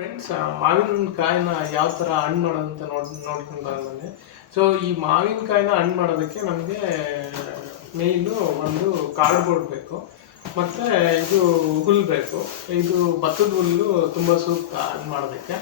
Friends, ಮಾವಿನಕಾಯಿನ ಯಾವ ಥರ ಹಣ್ಣು ಮಾಡೋದಂತ ನೋಡ್ಕೊಂಡು ಬಂದೆ. ಸೊ ಈ ಮಾವಿನಕಾಯಿನ ಹಣ್ಣು ಮಾಡೋದಕ್ಕೆ ನಮಗೆ ಮೇಯ್ನು ಒಂದು ಕಾರ್ಡ್ಬೋರ್ಡ್ ಬೇಕು, ಮತ್ತು ಇದು ಹುಲ್ಲು ಬೇಕು. ಇದು ಭತ್ತದ ಹುಲ್ಲು ತುಂಬ ಸೂಕ್ತ ಹಣ್ಣು ಮಾಡೋದಕ್ಕೆ.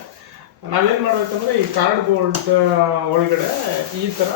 ನಾವೇನು ಮಾಡಬೇಕಂದ್ರೆ ಈ ಕಾರ್ಡ್ಬೋರ್ಡ್ ಒಳಗಡೆ ಈ ಥರ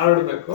ಹರಡಬೇಕು.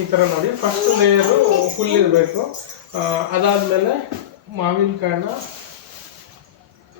ಈ ಥರ ನೋಡಿ, ಫಸ್ಟ್ ಲೇಯರು ಹುಲ್ಲಿರಬೇಕು. ಅದಾದಮೇಲೆ ಮಾವಿನಕಾಯಿನ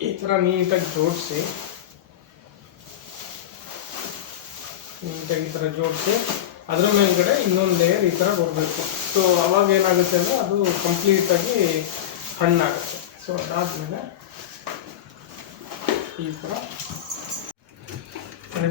ಈ ಥರ ನೀಟಾಗಿ ಜೋಡಿಸಿ ಅದರ ಮೇಲ್ಗಡೆ ಇನ್ನೊಂದು ಲೇಯರ್ ಈ ಥರ ಬರಬೇಕು. ಸೊ ಅವಾಗ ಏನಾಗುತ್ತೆ ಅಂದರೆ ಅದು ಕಂಪ್ಲೀಟಾಗಿ ಹಣ್ಣಾಗುತ್ತೆ. ಸೊ ಅದಾದಮೇಲೆ ಈ ಥರ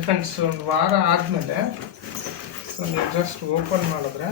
ಫ್ರೆಂಡ್ಸ್, ಒಂದು ವಾರ ಆದಮೇಲೆ ನೀವು ಜಸ್ಟ್ ಓಪನ್ ಮಾಡಿದ್ರೆ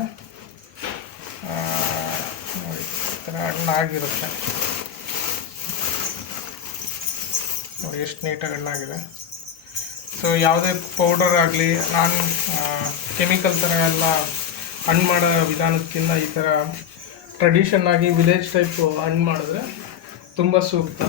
ನೋಡಿ ಈ ಥರ ಹಣ್ಣಾಗಿರುತ್ತೆ. ನೋಡಿ ಎಷ್ಟು ನೀಟಾಗಿ ಹಣ್ಣಾಗಿದೆ. ಸೊ ಯಾವುದೇ ಪೌಡರ್ ಆಗಲಿ, ಕೆಮಿಕಲ್ ಥರ ಎಲ್ಲ ಹಣ್ಣು ಮಾಡೋ ವಿಧಾನಕ್ಕಿಂತ ಈ ಥರ ಟ್ರೆಡಿಷನ್ ಆಗಿ ವಿಲೇಜ್ ಟೈಪ್ ಹಣ್ಣು ಮಾಡಿದ್ರೆ ತುಂಬ ಸೂಕ್ತ.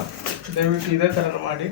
ದಯವಿಟ್ಟು ಇದೇ ಥರ ಮಾಡಿ.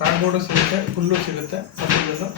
ಕಾರ್ಡ್ಬೋರ್ಡು ಸಿಗುತ್ತೆ, ಹುಲ್ಲು ಸಿಗುತ್ತೆ, ಅದರಲ್ಲೂ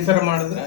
ಈ ಥರ ಮಾಡಿದ್ರೆ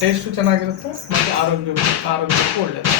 ಟೇಸ್ಟು ಚೆನ್ನಾಗಿರುತ್ತೆ ಮತ್ತು ಆರೋಗ್ಯಕ್ಕೂ ಒಳ್ಳೆಯದು.